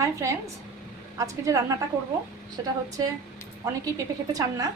Hi friends, আজকে যে রান্নাটা করব সেটা হচ্ছে অনেকেই পেঁপে খেতে চান না।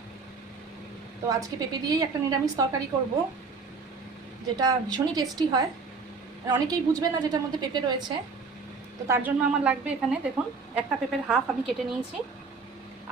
তো আজকে পেঁপে দিয়েই একটা নিরামিষ তরকারি করব, যেটা ভীষণই টেস্টি হয়। অনেকেই বুঝবে না যেটার মধ্যে পেঁপে রয়েছে। তো তার জন্য আমার লাগবে, এখানে দেখুন, একটা পেঁপের হাফ আমি কেটে নিয়েছি,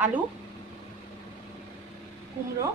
আলু, কুমড়ো,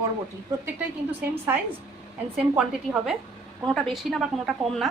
বরবটি, প্রত্যেকটাই কিন্তু same size and same quantity হবে, কোনোটা বেশি না বা কোনোটা কম না।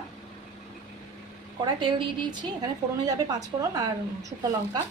কড়াই তেল দিয়ে দিয়েছি, এখানে ফোড়নে যাবে 5 ফোড়ন আর শুকনো লঙ্কা।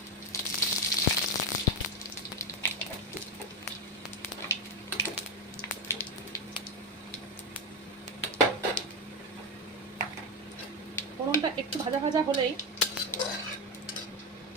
ফোড়নটা একটু ভাজা ভাজা হলেই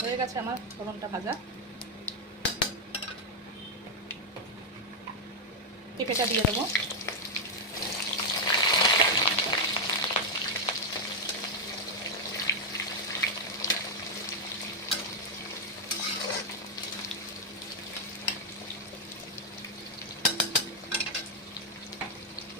হয়ে গেছে আমার ফোড়নটা ভাজা। পেঁপেটা দিয়ে দেবো।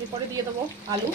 এরপরে দিয়ে দেবো আলু।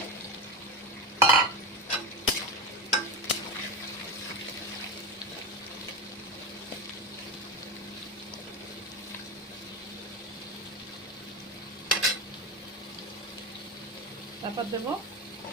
তারপর দেবো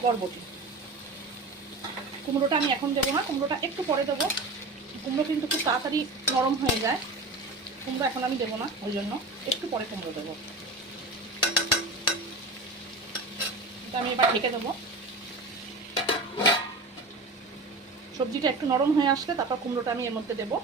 বরবটি। কুমড়োটা আমি এখন দেবো না, কুমড়োটা একটু পরে দেবো। কুমড়ো কিন্তু খুব তাড়াতাড়ি নরম হয়ে যায়, কুমড়ো এখন আমি দেবো না, ওই জন্য একটু পরে কুমড়ো দেবো। তো আমি এবার ঢেকে দেবো। সবজিটা একটু নরম হয়ে আসলে তারপর কুমড়োটা আমি এর মধ্যে দেবো।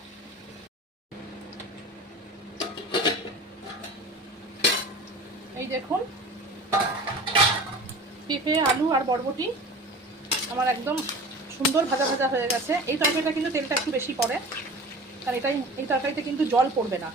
এই দেখুন, পেঁপে, আলু আর বরবটি আমার একদম সুন্দর ভাজা ভাজা হয়ে গেছে। এই তরকারিটা কিন্তু তেলটা একটু বেশি পড়ে, কারণ এই তরকারিতে কিন্তু জল পড়বে না।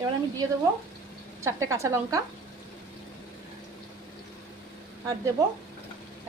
এবার আমি দিয়ে দেবো 4টে কাঁচা লঙ্কা, আর দেবো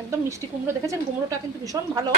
একদম মিষ্টি কুমড়ো। দেখেছেন কুমড়োটা কিন্তু ভীষণ ভালো,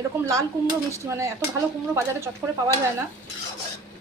এরকম লাল কুমড়ো মিষ্টি, মানে এত ভালো কুমড়ো বাজারে চট করে পাওয়া যায় না।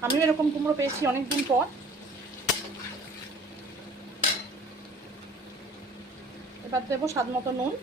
আমিও এরকম কুমড়ো পেয়েছি অনেক দিন পর। এবার দেবো স্বাদ মতো নুন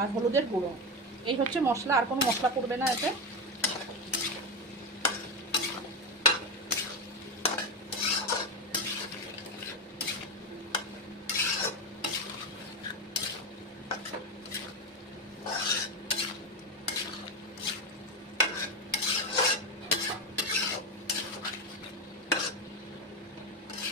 আর হলুদের গুঁড়ো। এই হচ্ছে মশলা, আর কোনো মশলা পড়বে না এতে।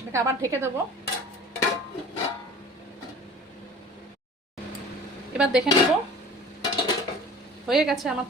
এটাকে আবার ঢেকে দেবো। এবার দেখে নেব হয়ে গেছে আমার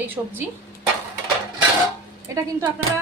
এই সবজি। এটা কিন্তু আপনারা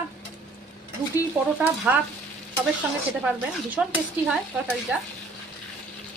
রুটি, পরোটা, ভাত সবের সঙ্গে খেতে পারবেন, ভীষণ টেস্টি হয় তরকারিটা।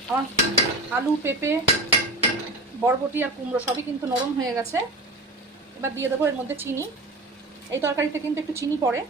আমার আলু, পেঁপে, বরবটি আর কুমড়ো সবই কিন্তু নরম হয়ে গেছে। এবার দিয়ে দেবো এর মধ্যে চিনি। এই তরকারিতে কিন্তু একটু চিনি পড়ে।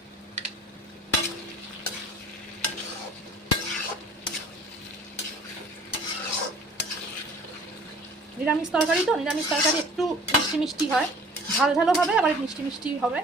নিরামিষ তরকারি তো, নিরামিষ তরকারি একটু মিষ্টি মিষ্টি হয়, ঝাল ঝালও হবে আবার মিষ্টি মিষ্টি হবে।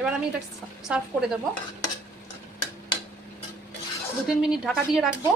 এবার আমি এটা সার্ভ করে দেবো। 2-3 মিনিট ঢাকা দিয়ে রাখবো,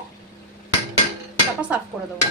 তারপর সার্ভ করে দেবো।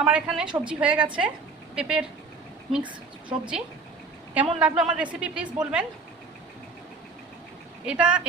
আমার এখানে সবজি হয়ে গেছে, পেঁপের মিক্স সবজি। কেমন লাগলো আমার রেসিপি প্লিজ বলবেন।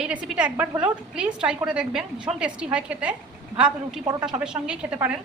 এই রেসিপিটা একবার হলেও প্লিজ ট্রাই করে দেখবেন, ভীষণ টেস্টি হয় খেতে। ভাত, রুটি, পরোটা সবের সঙ্গেই খেতে পারেন।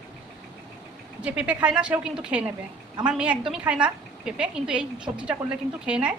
যে পেঁপে খায় না সেও কিন্তু খেয়ে নেবে। আমার মেয়ে একদমই খায় না পেঁপে, কিন্তু এই সবজিটা করলে কিন্তু খেয়ে নেয়।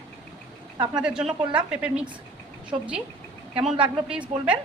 আপনাদের জন্য করলাম পেঁপের মিক্স সবজি। কেমন লাগলো প্লিজ বলবেন।